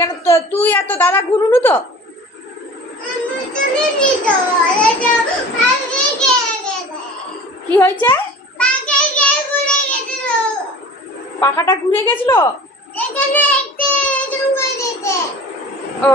কেন তুই আর তো দাদা ঘুরুনু তো? কি হয়েছে? পাখাটা ঘুরে গেছিল। ও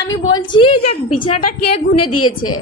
আমি বলছি যে বিছানাটা কে গুনে দিয়েছে?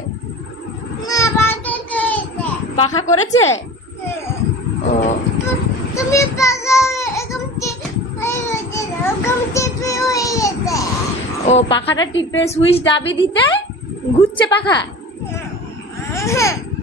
পাখা করেছে। ও ও পাখাটা টিপে সুইচ দাবি দিতে ঘুরছে পাখা।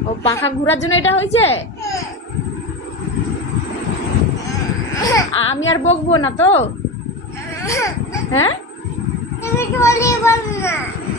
ও পাখা ঘোরার জন্য এটা হয়েছে। আমি আর বকবো না তো। হ্যাঁ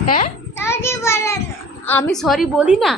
হ্যাঁ আমি সরি বলি না।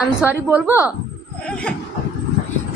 আমি সরি বলবো।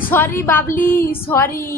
সরি বাবলি, সরি,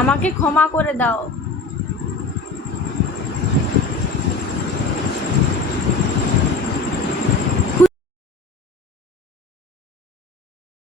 আমাকে ক্ষমা করে দাও।